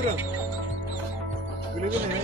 गोरों गोलैबोनो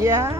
Ya.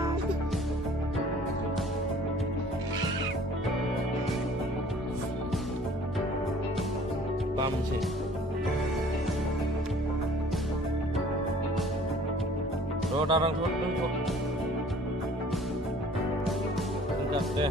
Paham sih. Orang tuh sudah deh.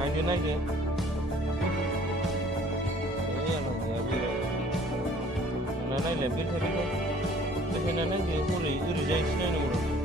Lanjut lagi. Iya lagi habis. Nana lebih tapi kan. Tapi nana dia boleh urus aja sih nana.